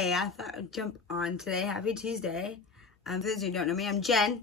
Hey, I thought I'd jump on today. Happy Tuesday. For those who don't know me, I'm Jen.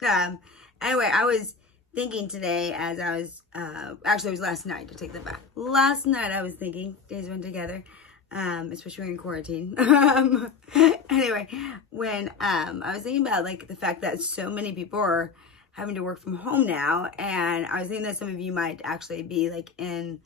Anyway, I was thinking today as I was, actually it was last night, to take that back. Last night I was thinking, days went together, especially when in quarantine. Anyway, when I was thinking about like the fact that so many people are having to work from home now, and I was thinking that some of you might actually be like in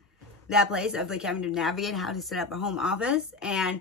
that place of like having to navigate how to set up a home office. And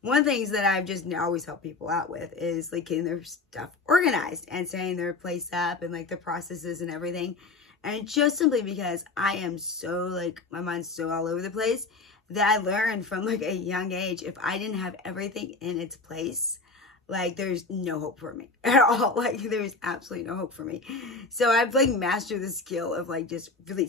one of the things that I've just always helped people out with is like getting their stuff organized and setting their place up and like their processes and everything. And just simply because I am so like, my mind's so all over the place, that I learned from like a young age, if I didn't have everything in its place, like there's no hope for me at all. Like there's absolutely no hope for me. So I've like mastered the skill of like just really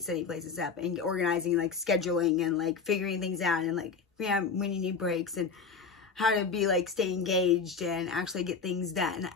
setting places up and organizing and like scheduling and like figuring things out and like, yeah, when you need breaks and how to be like stay engaged and actually get things done.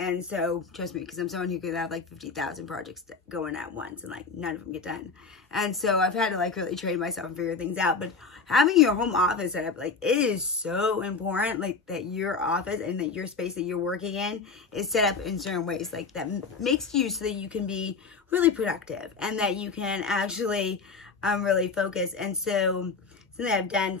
And so trust me, because I'm someone who could have like 50,000 projects going at once and like none of them get done. And so I've had to like really train myself and figure things out. But having your home office set up, like it is so important, like that your office and that your space that you're working in is set up in certain ways, like that makes you so that you can be really productive and that you can actually really focus. And so something I've done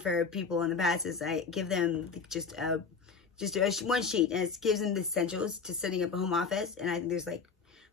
for people in the past is I give them just one sheet, and it gives them the essentials to setting up a home office. And I think there's like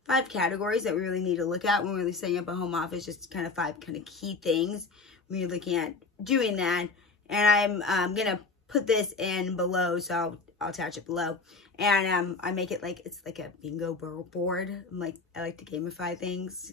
5 categories that we really need to look at when we're really setting up a home office, just kind of 5 kind of key things when you're looking at doing that. And I'm gonna put this in below, so I'll attach it below. And I make it like it's like a bingo board. I like to gamify things.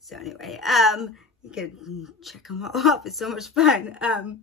So anyway, you can check them all off. It's so much fun.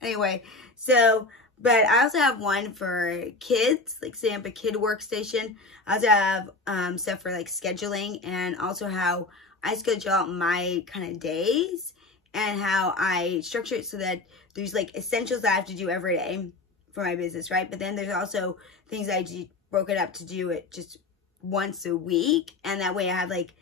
Anyway, so. But I also have one for kids, like setting up a kid workstation. I also have stuff for like scheduling, and also how I schedule out my kind of days and how I structure it so that there's like essentials that I have to do every day for my business, right? But then there's also things I broke it up to do it just once a week. And that way I have like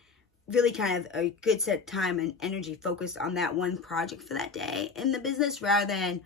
really kind of a good set time and energy focused on that one project for that day in the business, rather than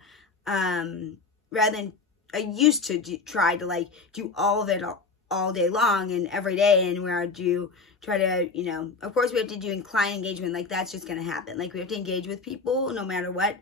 I used to try to like do all of it all day long and every day, and where I do try to, you know, of course we have to do client engagement, like that's just going to happen. Like we have to engage with people no matter what,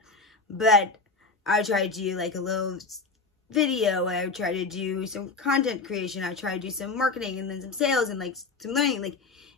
but I try to do like a little video, I would try to do some content creation, I try to do some marketing and then some sales and like some learning, like,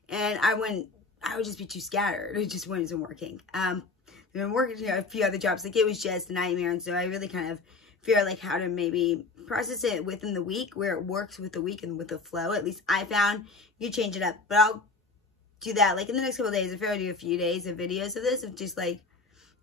and I would just be too scattered. It just wasn't working. I've been working a few other jobs, like it was just a nightmare. And so I really kind of figure like how to maybe process it within the week where it works with the week and with the flow. At least I found you change it up, but I'll do that like in the next couple of days. If I do a few days of videos of this, of just like,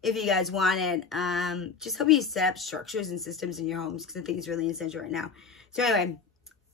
if you guys want it, just help you set up structures and systems in your homes, because I think it's really essential right now. So anyway,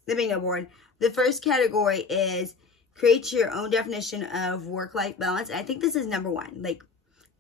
the bingo board. The first category is create your own definition of work-life balance. I think this is number one. Like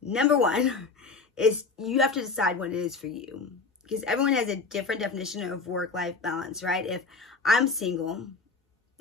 number one is you have to decide what it is for you, because everyone has a different definition of work-life balance, right? If I'm single,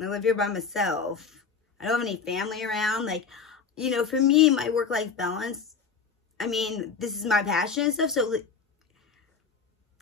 I live here by myself, I don't have any family around, like, you know, for me, my work-life balance, I mean, this is my passion and stuff, so,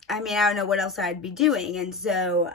I mean, I don't know what else I'd be doing. And so,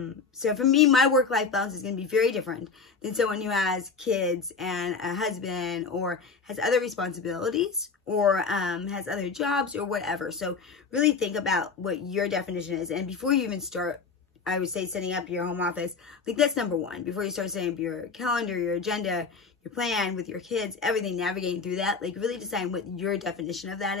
so for me, my work-life balance is going to be very different than someone who has kids and a husband, or has other responsibilities, or has other jobs or whatever. So really think about what your definition is. And before you even start, I would say setting up your home office, like that's number one. Before you start setting up your calendar, your agenda, your plan with your kids, everything, navigating through that, like really deciding what your definition of that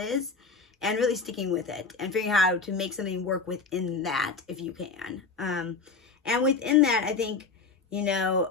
is and really sticking with it and figuring out how to make something work within that if you can. And within that, I think, you know,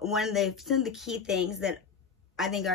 some of the key things that I think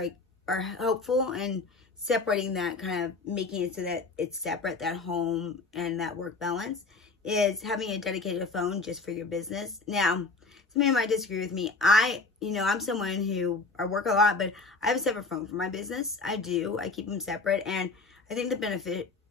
are helpful in separating that, kind of making it so that it's separate, that home and that work balance, is having a dedicated phone just for your business. Now, somebody might disagree with me. I'm someone who, I work a lot, but I have a separate phone for my business. I do. I keep them separate. And I think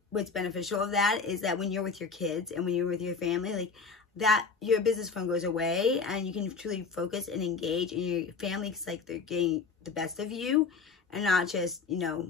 what's beneficial of that is that when you're with your kids and when you're with your family, like that, your business phone goes away and you can truly focus and engage, and your family's like they're getting the best of you and not just, you know,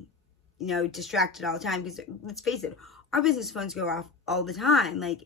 distracted all the time, because let's face it, our business phones go off all the time. Like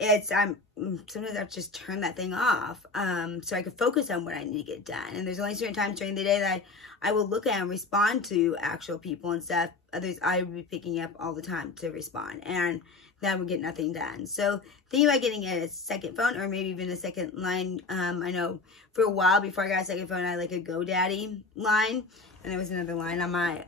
sometimes I have to just turn that thing off, so I can focus on what I need to get done. And there's only certain times during the day that I will look at and respond to actual people and stuff. Others I would be picking up all the time to respond, and then I would get nothing done. So thinking about getting a second phone, or maybe even a second line. I know for a while before I got a second phone, I had like a GoDaddy line, and there was another line on my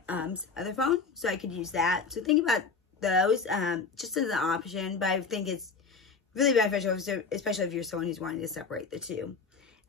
other phone, so I could use that. So think about those just as an option, but I think it's really beneficial, especially if you're someone who's wanting to separate the two.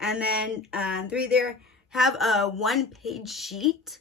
And then 3 there, have a 1-page sheet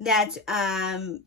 that's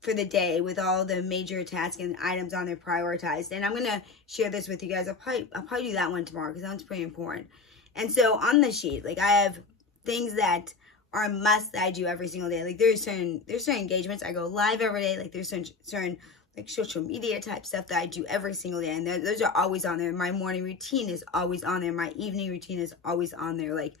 for the day with all the major tasks and items on there prioritized. And I'm going to share this with you guys. I'll probably do that one tomorrow, because that one's pretty important. And so on the sheet, like, I have things that are a must that I do every single day. Like, there's certain engagements. I go live every day. Like, there's certain like social media type stuff that I do every single day, and those are always on there. My morning routine is always on there. My evening routine is always on there. Like,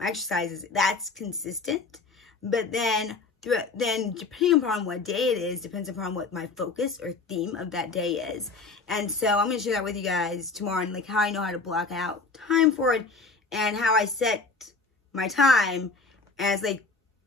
my exercises, that's consistent. But then depending upon what day it is, depends upon what my focus or theme of that day is. And so I'm going to share that with you guys tomorrow, and like how I know how to block out time for it, and how I set my time as like,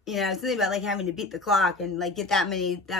something about like having to beat the clock and like get that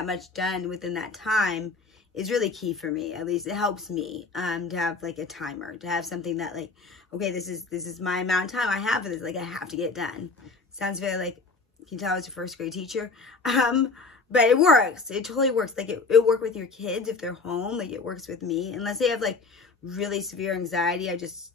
much done within that time is really key for me. At least it helps me to have like a timer, to have something that like, okay, this is my amount of time I have for this. Like, I have to get done. Sounds very like, you can tell I was a first grade teacher. But it works. It totally works. Like, it work with your kids if they're home. Like, it works with me. Unless they have like really severe anxiety, I just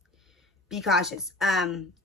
be cautious.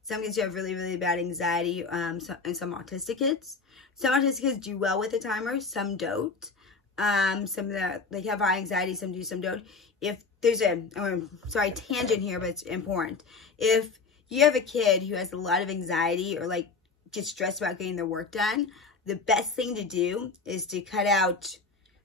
Some kids have really, really bad anxiety, and some autistic kids. Some autistic kids do well with a timer, some don't. Some that like have high anxiety, some do, some don't. If there's tangent here, but it's important. If you have a kid who has a lot of anxiety or like gets stressed about getting their work done, the best thing to do is to cut out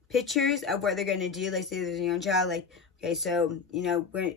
pictures of what they're going to do. Like, say there's a young child, like, okay, so,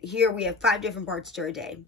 here we have 5 different parts to our day.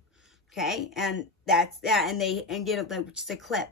Okay, and that's that, and get like just a clip,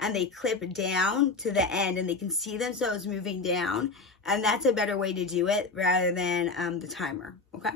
and they clip down to the end, and they can see themselves moving down, and that's a better way to do it rather than the timer. Okay,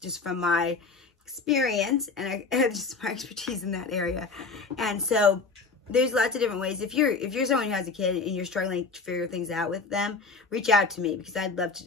just from my experience and just my expertise in that area. And so there's lots of different ways. If you're someone who has a kid and you're struggling to figure things out with them, reach out to me, because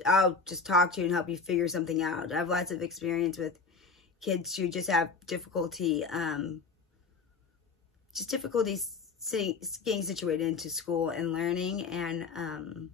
I'll just talk to you and help you figure something out. I have lots of experience with kids who just have difficulty, getting situated into school and learning, and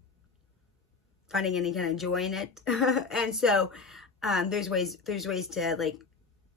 finding any kind of joy in it. And so there's ways to like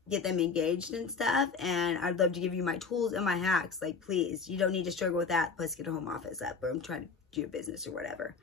get them engaged and stuff. And I'd love to give you my tools and my hacks. Like, please, you don't need to struggle with that. Plus, get a home office up, or I'm trying to do a business or whatever.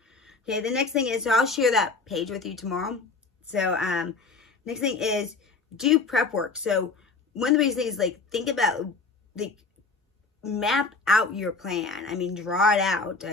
Okay, the next thing is, so I'll share that page with you tomorrow. So next thing is, do prep work. So one of the biggest things is like, think about, like, map out your plan. I mean, draw it out.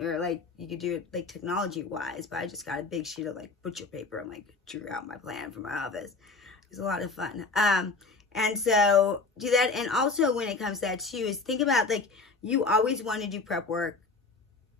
Or like, you could do it like technology wise, but I just got a big sheet of like butcher paper and like drew out my plan for my office. It was a lot of fun. And so do that. And also when it comes to that too, is think about like, you always want to do prep work,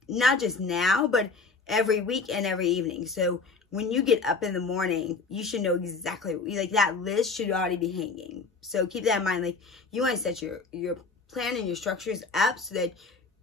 not just now, but every week and every evening. So when you get up in the morning, you should know exactly, like, that list should already be hanging. So keep that in mind. Like, you want to set your plan and your structures up so that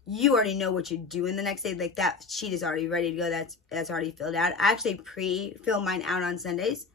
you already know what you're doing the next day. Like, that sheet is already ready to go. That's already filled out. I actually pre-fill mine out on Sundays,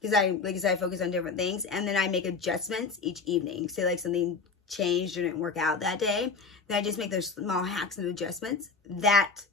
because I focus on different things, and then I make adjustments each evening. Say like something changed or didn't work out that day, then I just make those small hacks and adjustments that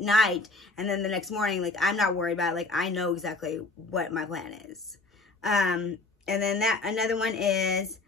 night, and then the next morning, like, I'm not worried about it. Like, I know exactly what my plan is. And then another one is,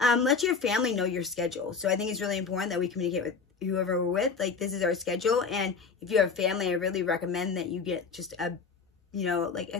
let your family know your schedule. So I think it's really important that we communicate with whoever we're with. Like, this is our schedule, and if you have family, I really recommend that you get just a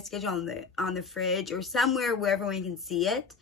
schedule on the fridge or somewhere where everyone can see it.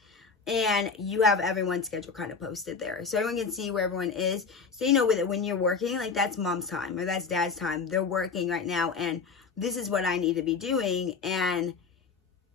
And you have everyone's schedule kind of posted there, so everyone can see where everyone is. So you know, with it, when you're working, like, that's mom's time or that's dad's time. They're working right now, and this is what I need to be doing. And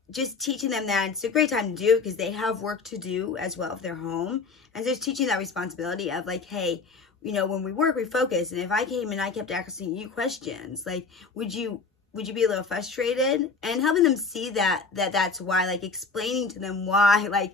just teaching them that it's a great time to do it, because they have work to do as well if they're home. And just teaching that responsibility of like, hey, you know, when we work, we focus. And if I came and I kept asking you questions, like, would you be a little frustrated? And helping them see that's why, like explaining to them why, like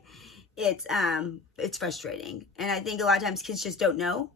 it's frustrating. And I think a lot of times kids just don't know.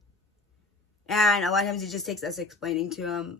And a lot of times it just takes us explaining to them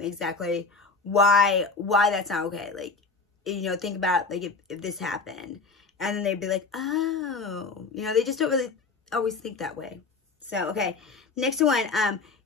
exactly why that's not okay. Like, you know, think about like if this happened, and then they'd be like, oh, you know, they just don't really always think that way. So, okay, next one,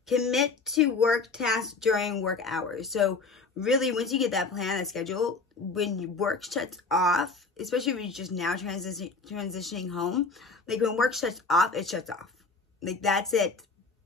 commit to work tasks during work hours. So really, once you get that plan, that schedule, when your work shuts off, especially when you're just now transitioning home, like when work shuts off, it shuts off. Like that's it.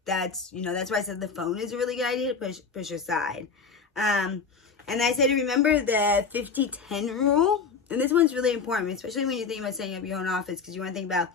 That's, you know, that's why I said the phone is a really good idea to push aside. And I said to remember the 50-10 rule. And this one's really important, especially when you think about setting up your own office, because you want to think about,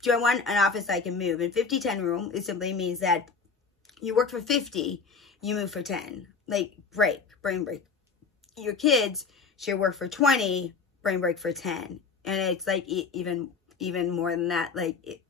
do I want an office I can move? And 50-10 rule, it simply means that you work for 50, you move for 10. Like brain break. Your kids should work for 20, brain break for 10. And it's like even more than that. Like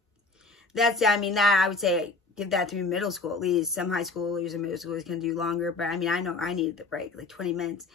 that I would say give that through middle school at least. Some high schoolers and middle schoolers can do longer, but I mean, I know I needed the break, like 20 minutes.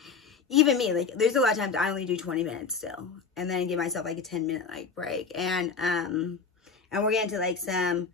Even me, like there's a lot of times I only do 20 minutes still, and then I give myself like a 10-minute like break. And we're getting to like some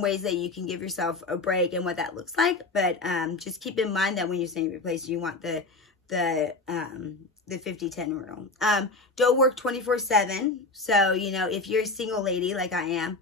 ways that you can give yourself a break and what that looks like. But just keep in mind that when you're staying at your place, you want the 50-10 rule. Don't work 24/7. So, you know, if you're a single lady like I am,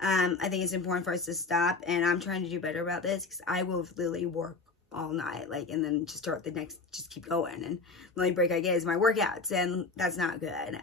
I think it's important for us to stop. And I'm trying to do better about this, because I will literally work all night, like, and then just start just keep going. And the only break I get is my workouts, and that's not good.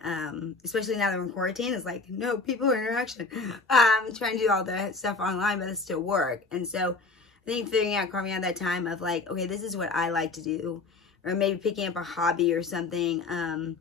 Especially now that we're in quarantine, it's like, no people interaction. Trying to do all the stuff online, but it's still work. And so I think carving out that time of like, okay, this is what I like to do, or maybe picking up a hobby or something. I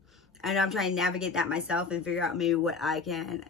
know I'm trying to navigate that myself and figure out maybe what I can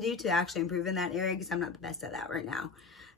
do to actually improve in that area, because I'm not the best at that right now.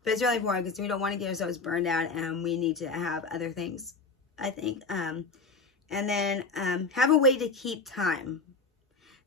But it's really important, because we don't want to get ourselves burned out, and we need to have other things, I think. And then have a way to keep time.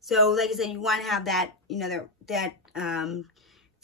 So like I said, you want to have that, you know, that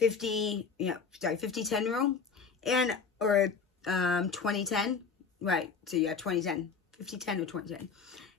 50-10 rule, and or 20-10, right? So yeah, 20-10, 50-10 or 20-10.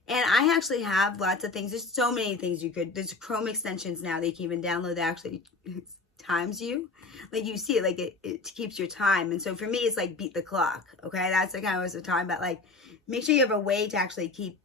And I actually have lots of things. There's so many things there's Chrome extensions now that you can even download that actually times you. Like you see it, like it keeps your time. And so for me, it's like beat the clock. Okay, that's like I was talking about. Like make sure you have a way to actually keep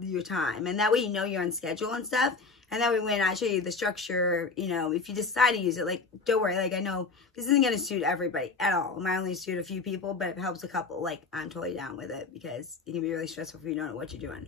your time, and that way you know you're on schedule and stuff. And that way when I show you the structure, you know, if you decide to use it, like don't worry. Like I know this isn't gonna suit everybody at all. It might only suit a few people, but it helps a couple. Like I'm totally down with it, because it can be really stressful if you don't know what you're doing,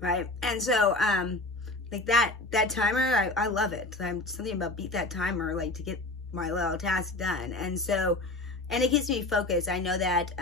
right? And so like that timer, I love it. Something about beat that timer, like to get my little task done. And so, and it keeps me focused. I know that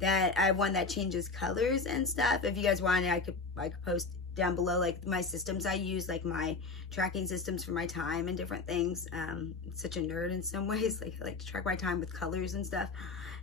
that I have one that changes colors and stuff. If you guys want it, I could post down below like my systems I use, like my tracking systems for my time and different things. Such a nerd in some ways. Like I like to track my time with colors and stuff.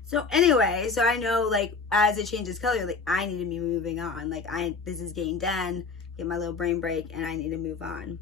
So anyway, so I know like as it changes color, like I need to be moving on. Like this is getting done, get my little brain break, and I need to move on.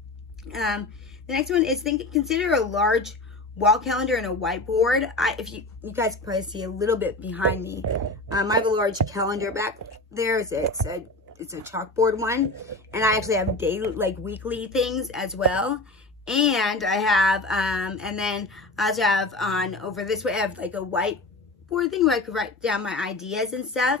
The next one is consider a large wall calendar and a whiteboard. If you guys can probably see a little bit behind me, I have a large calendar back there. It's a chalkboard one, and I actually have daily, like weekly things as well. And I have, and then I also have on over this way, I have like a whiteboard thing where I could write down my ideas and stuff.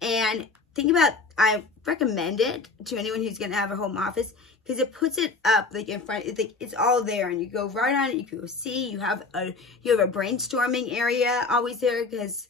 And think about, I recommend it to anyone who's going to have a home office, because it puts it up like in front. It's like it's all there, and you go right on it. You can go see. You have a brainstorming area always there, because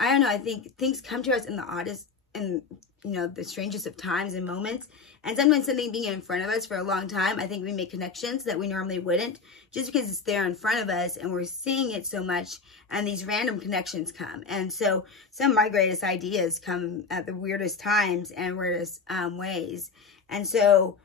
I don't know. I think things come to us in the oddest and the strangest of times and moments. And sometimes something being in front of us for a long time, I think we make connections that we normally wouldn't, just because it's there in front of us and we're seeing it so much, and these random connections come. And so some of my greatest ideas come at the weirdest times and weirdest ways. And so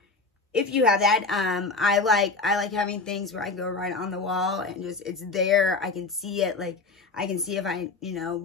if you have that, I like having things where I go right on the wall and just, it's there. I can see it. Like I can see if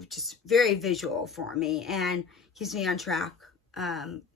just very visual for me, and keeps me on track,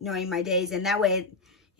knowing my days. And that way,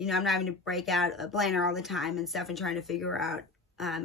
I'm not having to break out a planner all the time and stuff and trying to figure out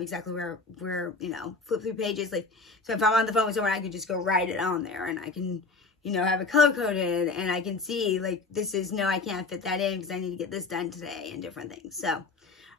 exactly where, you know, flip through pages. Like, so if I'm on the phone with someone, I can just go write it on there, and I can, you know, have it color coded, and I can see like, this is, no, I can't fit that in because I need to get this done today, and different things. So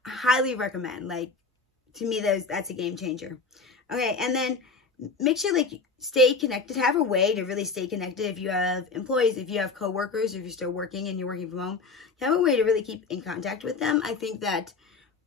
I highly recommend, like, to me, that's a game changer. Okay. And then make sure, like, stay connected, have a way to really stay connected. If you have employees, if you have coworkers, if you're still working and you're working from home, have a way to really keep in contact with them. I think that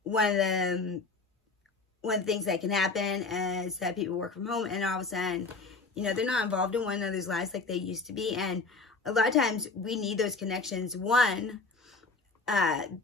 one of the things that can happen is that people work from home and all of a sudden, you know, they're not involved in one another's lives like they used to be. And a lot of times we need those connections. One,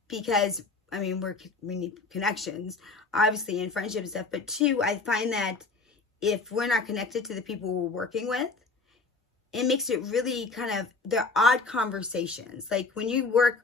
because, I mean, we need connections, obviously, in friendship and stuff. But two, I find that if we're not connected to the people we're working with, it makes it really kind of, they're odd conversations. Like when you work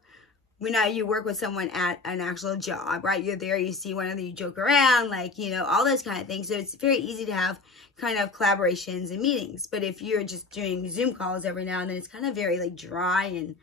with someone at an actual job, right? You're there, you see one another, you joke around, like, you know, all those kind of things. So it's very easy to have kind of collaborations and meetings. But if you're just doing Zoom calls every now and then, it's kind of very like dry, and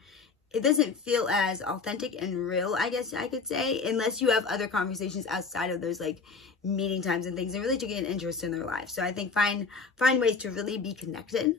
it doesn't feel as authentic and real, I guess I could say, unless you have other conversations outside of those like meeting times and things, and really to get an interest in their life. So I think find ways to really be connected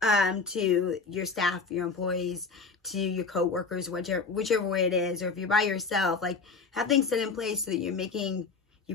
to your staff, your employees, to your coworkers, whichever way it is. Or if you're by yourself, like, have things set in place so that you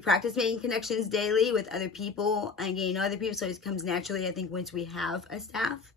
practice making connections daily with other people and getting to know other people, so it comes naturally, I think, once we have a staff.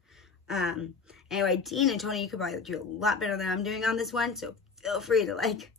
Anyway, Dean and Tony, you could probably do a lot better than I'm doing on this one, so feel free to like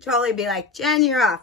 totally be like, Jen, you're off.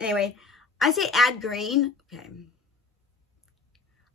Anyway, I say add green. Okay,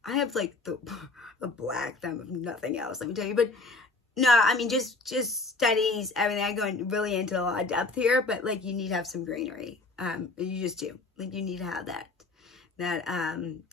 I have like a black thumb of nothing else, let me tell you. But no, I mean, just studies, everything. I go really into a lot of depth here, but like, you need to have some greenery. You just do. Like, you need to have that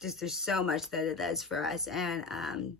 just, there's so much that it does for us. And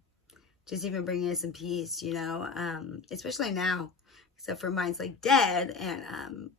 just even bringing in some peace, you know, especially now, except for mine's like dead and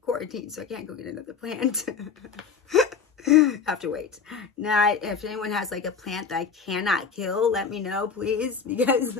quarantine, so I can't go get another plant. Have to wait. Now, if anyone has like a plant that I cannot kill, let me know, please, because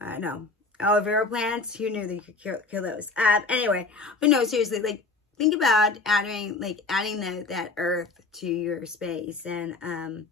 I know aloe vera plants. Who knew that you could kill those? Anyway, but no, seriously, like, think about adding that earth to your space, and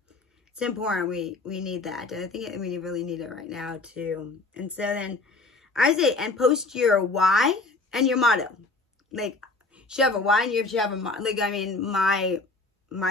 it's important. We need that. I think we really need it right now too. And so then I say, and post your why and your motto. Like, you should have a why and you should have a motto. Like, I mean, my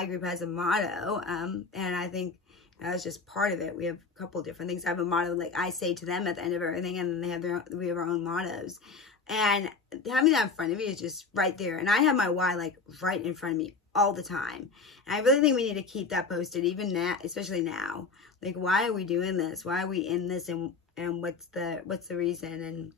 group has a motto, and I think that's just part of it. We have a couple different things. I have a motto, like I say to them at the end of everything, and then we have our own mottos. And having that in front of you is just right there. And I have my why like right in front of me all the time. And I really think we need to keep that posted, even now, especially now. Like, why are we doing this? Why are we in this? And what's the reason?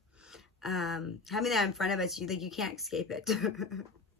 And having that in front of us, you can't escape it.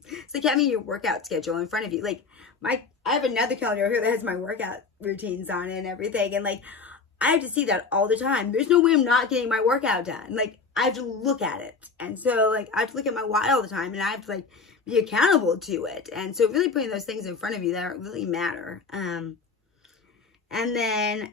It's like having your workout schedule in front of you. Like, I have another calendar here that has my workout routines on it and everything. And like, I have to see that all the time. There's no way I'm not getting my workout done. Like, I have to look at it. And so like, I have to look at my why all the time, and I have to like be accountable to it. And so really putting those things in front of you that really matter. And then,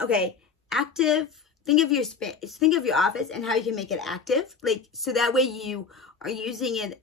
okay, active. Think of your space, think of your office and how you can make it active. Like, so that way you are using it,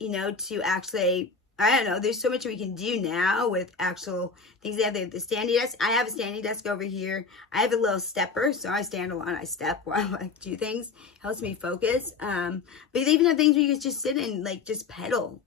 you know, to actually, I don't know, there's so much we can do now with actual things. They have the standing desk. I have a standing desk over here. I have a little stepper, so I stand a lot. I step while I do things. Helps me focus. But they even have things where you can just sit and like just pedal.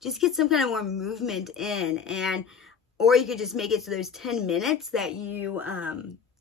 Just get some kind of more movement in. And, or you could just make it so there's 10 minutes that you,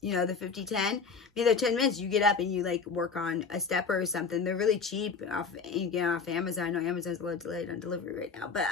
you know, the 50-10. Maybe they're 10 minutes. You get up and you like work on a stepper or something. They're really cheap. You get off Amazon. I know Amazon's a little delayed on delivery right now. But,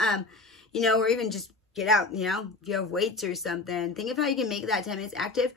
you know, or even just get out, you know, if you have weights or something. Think of how you can make that 10 minutes active,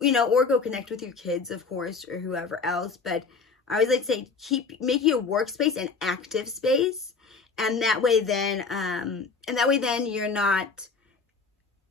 you know, or go connect with your kids, of course, or whoever else. But I always like to say, make your workspace an active space. And that way then, you're not,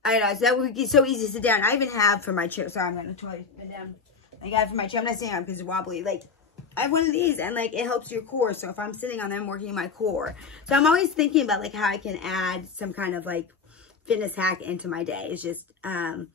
I don't know, so that would be so easy to sit down. I even have for my chair, sorry, I'm going to totally sit down. I got it for my chair. I'm not sitting on because it's wobbly. Like, I have one of these, and like, it helps your core. So if I'm sitting on them, I'm working my core. So I'm always thinking about like how I can add some kind of like fitness hack into my day. It's just, and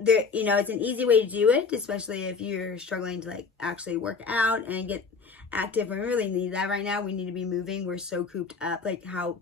there, you know, it's an easy way to do it, especially if you're struggling to like actually work out and get active. We really need that right now. We need to be moving. We're so cooped up. Like how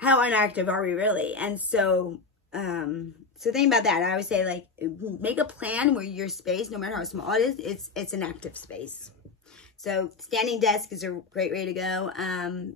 inactive are we really? And so so think about that. I always say, like, make a plan where your space, no matter how small it is, it's an active space. So standing desk is a great way to go.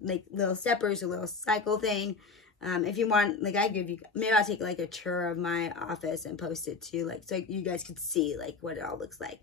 Like little steppers, a little cycle thing. If you want, like, maybe I'll take like a tour of my office and post it too, like, so you guys could see like what it all looks like.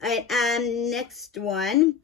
All right, next one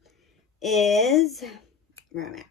is where I'm at.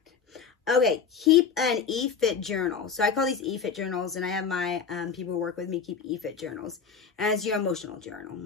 Okay, keep an e-fit journal. So I call these e-fit journals, and I have my people who work with me keep e-fit journals. And it's your emotional journal.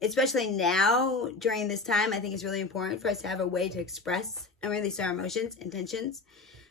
Especially now, during this time, I think it's really important for us to have a way to express and release our emotions, intentions.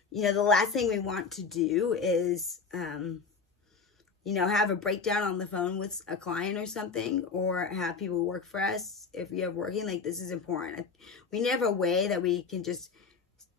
You know, the last thing we want to do is, you know, have a breakdown on the phone with a client or something, or have people work for us. If we have working, like, this is important. We need to have a way that we can just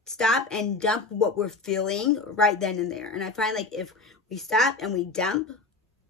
stop and dump what we're feeling right then and there. And I find, like, if we stop and we dump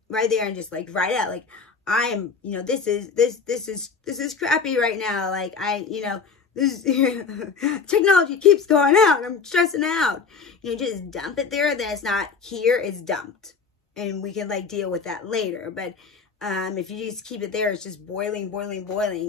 right there and just, like, write out, like, I'm, you know, this is crappy right now. Like, you know, this technology keeps going out. I'm stressing out. You know, just dump it there. Then it's not here, it's dumped. And we can, like, deal with that later. But if you just keep it there, it's just boiling.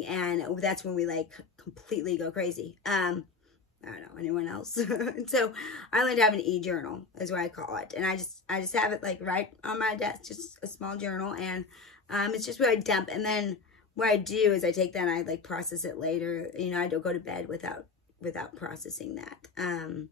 And that's when we, like, completely go crazy. I don't know, anyone else? So I learned to have an e-journal, is what I call it. And I just have it, like, right on my desk, just a small journal. And it's just where I dump. And then what I do is I take that and I, like, process it later. You know, I don't go to bed without processing that. And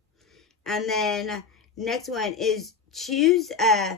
then next one is choose a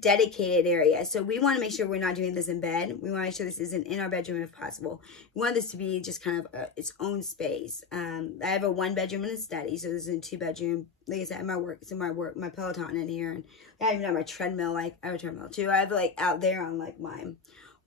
dedicated area. So we want to make sure we're not doing this in bed. We want to make sure this isn't in our bedroom if possible. We want this to be just kind of its own space. I have a 1-bedroom and a study, so this is a 2-bedroom. Like I said, my Peloton in here, and I even have my treadmill. Like, I have a treadmill too. I have, like, out there on, like, my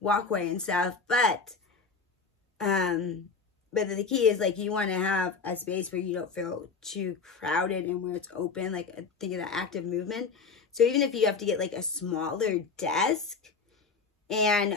walkway and stuff. But the key is, like, you want to have a space where you don't feel too crowded and where it's open. Like, think of that active movement. So even if you have to get, like, a smaller desk and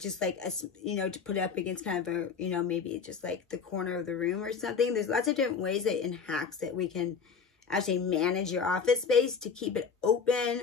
just, like, you know, to put it up against kind of a, you know, maybe just, like, the corner of the room or something. There's lots of different ways and hacks that we can actually manage your office space to keep it open.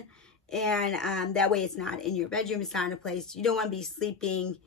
And that way it's not in your bedroom. It's not in a place. You don't want to be sleeping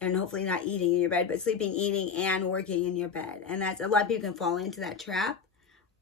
and hopefully not eating in your bed, but sleeping, eating, and working in your bed. And that's, a lot of people can fall into that trap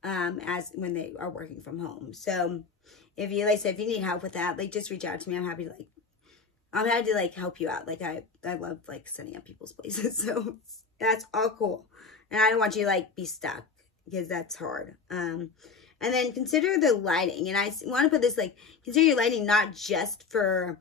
as when they are working from home. So if you, like I said, if you need help with that, like, just reach out to me. I'm happy to like help you out. Like, I love, like, setting up people's places. So that's all cool. And I don't want you to, like, be stuck, because that's hard. And then consider the lighting. And I want to put this, like, consider your lighting not just for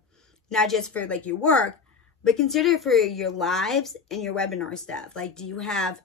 like your work, but consider for your lives and your webinar stuff. Like, do you have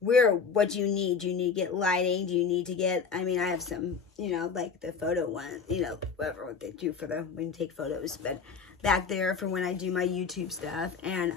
what do you need? Do you need to get lighting? Do you need to get, I mean, I have some, you know, like the photo one, you know, whatever they do for when you take photos, but back there for when I do my YouTube stuff. And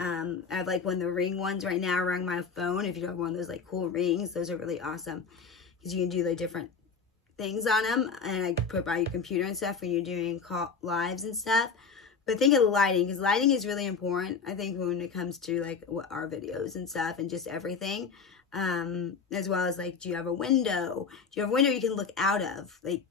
I have, like, one of the ring ones right now around my phone. If you have one of those, like, cool rings, those are really awesome because you can do, like, different things on them, and I put by your computer and stuff when you're doing lives and stuff. But think of the lighting, because lighting is really important, I think, when it comes to, like, our videos and stuff and just everything. As well as, like, do you have a window? Do you have a window you can look out of? Like,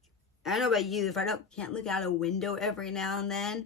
I don't know about you, if I can't look out a window every now and then,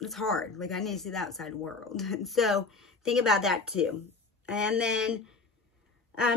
it's hard. Like, I need to see the outside world. So think about that too. And then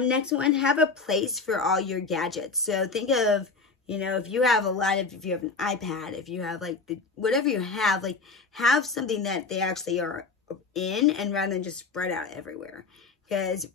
next one, have a place for all your gadgets. So think of, you know, if you have if you have an iPad, if you have, like, whatever you have, like, have something that they actually are in, and rather than just spread out everywhere. Because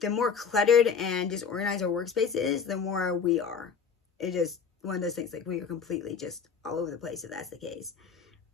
the more cluttered and disorganized our workspace is, the more we are. It's just one of those things, like, we are completely just all over the place if that's the case.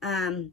And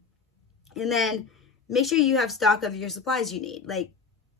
then make sure you have stock of your supplies you need. Like,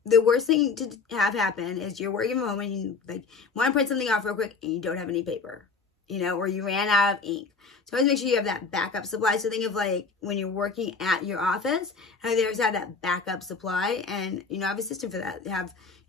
the worst thing to have happen is you're working from home and you, like, want to print something off real quick and you don't have any paper, you know, or you ran out of ink. So always make sure you have that backup supply. So think of, like, when you're working at your office, how they always have that backup supply. And, you know, I have a system for that.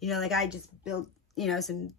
You know, like, I just built, you know, some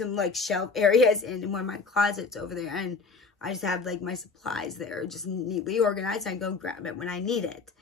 like, shelf areas in one of my closets over there. And I just have, like, my supplies there just neatly organized. I go grab it when I need it.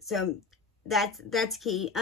So that's key.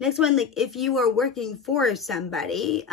Next one, like if you are working for somebody,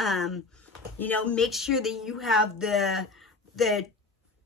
you know, make sure that you have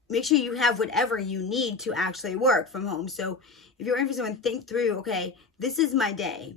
make sure you have whatever you need to actually work from home. So if you're working for someone, think through, okay, this is my day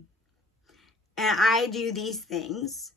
and I do these things,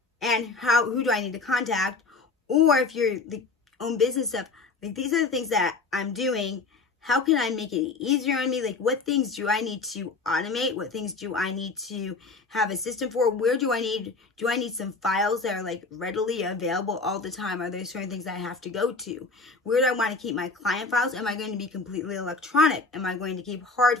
and who do I need to contact? Or if you're the own business stuff, like these are the things that I'm doing. How can I make it easier on me? Like what things do I need to automate? What things do I need to have a system for? Where do I need some files that are like readily available all the time? Are there certain things that I have to go to? Where do I want to keep my client files? Am I going to be completely electronic? Am I going to keep hard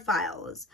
files?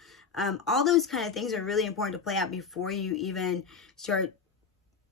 All those kind of things are really important to play out before you even start,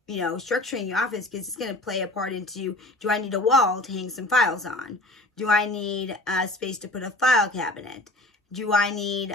you know, structuring your office, because it's going to play a part into, do I need a wall to hang some files on? Do I need a space to put a file cabinet? Do I need,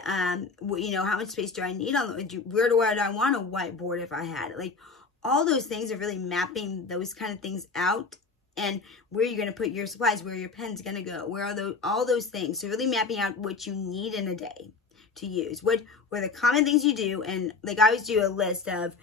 you know, how much space do I need on where do I want a whiteboard if I had it? Like all those things are really mapping those kind of things out, and where you're going to put your supplies, where your pen's going to go, where are all those things. So really mapping out what you need in a day to use. What are the common things you do? And like I always do a list of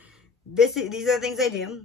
these are the things I do,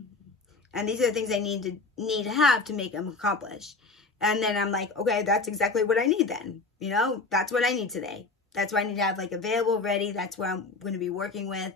and these are the things I need to have to make them accomplish. And then I'm like, okay, that's exactly what I need then. You know, that's what I need today. That's what I need to have like available, ready. That's what I'm going to be working with.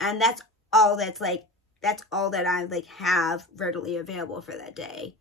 And that's all that I like have readily available for that day.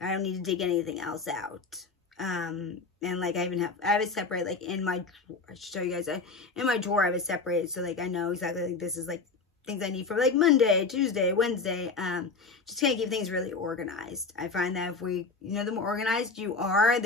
I don't need to dig anything else out. And like I have it separate, like in my drawer. I should show you guys, in my drawer I have it separated. So like I know exactly, like this is like things I need for like Monday, Tuesday, Wednesday, just kind of keep things really organized. I find that if we, you know, the more organized you are,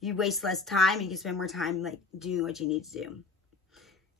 you waste less time. You can spend more time like doing what you need to do.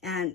And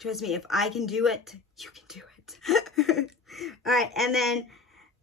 trust me, if I can do it, you can do it. All right, and then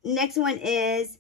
next one is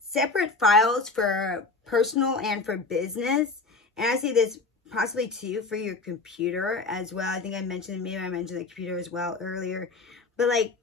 separate files for personal and for business. And I see this possibly too for your computer as well. I think maybe I mentioned the computer as well earlier, but like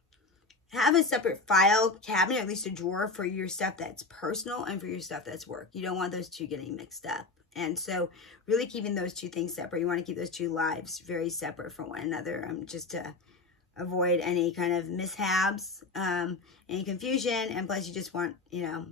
have a separate file cabinet, at least a drawer for your stuff that's personal and for your stuff that's work. You don't want those two getting mixed up. And so really keeping those two things separate. You want to keep those two lives very separate from one another, just to avoid any kind of mishaps, any confusion. And plus you just want, you know,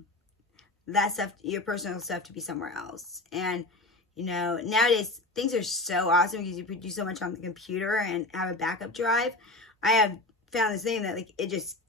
that stuff, your personal stuff, to be somewhere else. And you know, nowadays things are so awesome because you do so much on the computer and have a backup drive. I have found this thing that like you just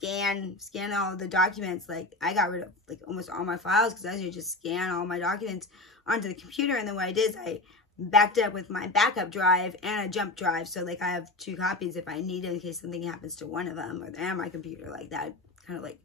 scan all the documents. Like I got rid of like almost all my files because I usually just scan all my documents onto the computer, and then what I did is I backed up with my backup drive and a jump drive. So like I have 2 copies if I need it in case something happens to one of them, and my computer, like that kind of like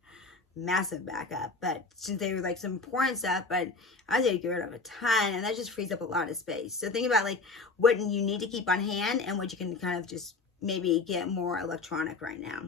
massive backup. But since they were like some important stuff, but I was able to get rid of a ton, and that just frees up a lot of space. So think about like what you need to keep on hand and what you can kind of just maybe get more electronic right now.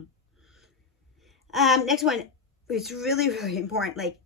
Next one, it's really, really important, like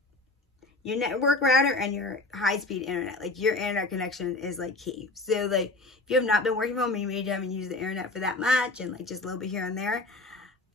your network router and your high-speed internet. Like your internet connection is like key. So like if you have not been working from home and you maybe haven't used the internet for that much and like just a little bit here and there,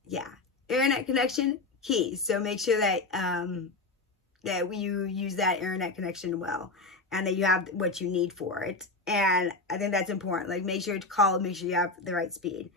yeah, internet connection, key. So make sure that that you use that internet connection well, and that you have what you need for it. And I think that's important. Like make sure to call, make sure you have the right speed.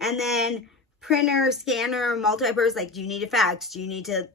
And then printer, scanner, multipurpose. Like, do you need a fax? Do you need to?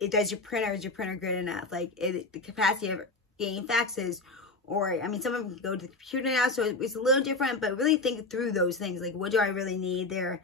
Is your printer good enough? Like the capacity of getting faxes, or I mean, some of them can go to the computer now, so it's a little different. But really think through those things. Like, what do I really need there?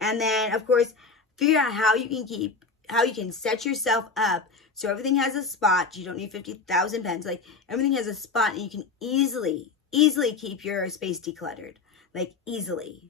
And then of course, figure out how you can set yourself up so everything has a spot. You don't need 50,000 pens. Like everything has a spot, and you can easily keep your space decluttered. Like easily,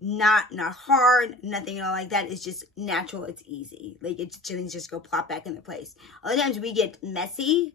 not hard, nothing at all like that. It's just natural. It's easy. Like things just go plop back into place. A lot of times we get messy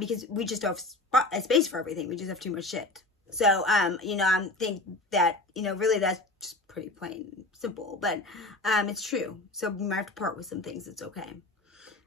because we just don't have space for everything. We just have too much shit. So you know, I think that, you know, really that's just pretty plain simple, but it's true. So you might have to part with some things. It's okay.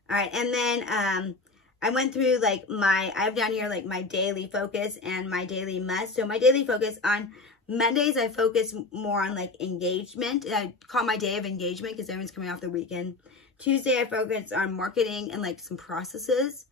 All right, and then I went through like I have down here like my daily focus and my daily must. So my daily focus, on Mondays I focus more on like engagement. I call my day of engagement because everyone's coming off the weekend. Tuesday I focus on marketing and like some processes.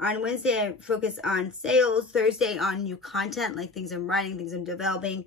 On Wednesday I focus on sales. Thursday on new content, like things I'm writing, things I'm developing.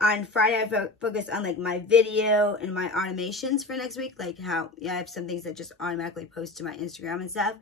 On Friday, I focus on like my video and my automations for next week, like how I have some things that just automatically post to my Instagram and stuff.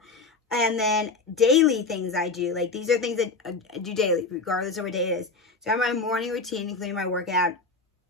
And then daily things I do, like these are things that I do daily, regardless of what day it is. So I have my morning routine, including my workout.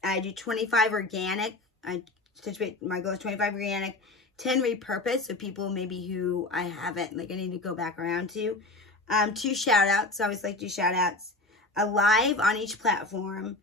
I do 25 organic. My goal is 25 organic, 10 repurpose. So people maybe who I haven't, like I need to go back around to. 2 shout outs. I always like to do shout outs. A live on each platform.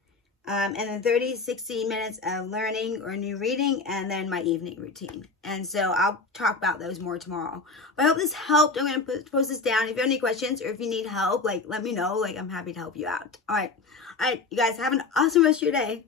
And then 30, 60 minutes of learning or new reading, and then my evening routine. And so I'll talk about those more tomorrow. But I hope this helped. I'm going to post this down. If you have any questions or if you need help, like let me know. Like I'm happy to help you out. All right. You guys have an awesome rest of your day.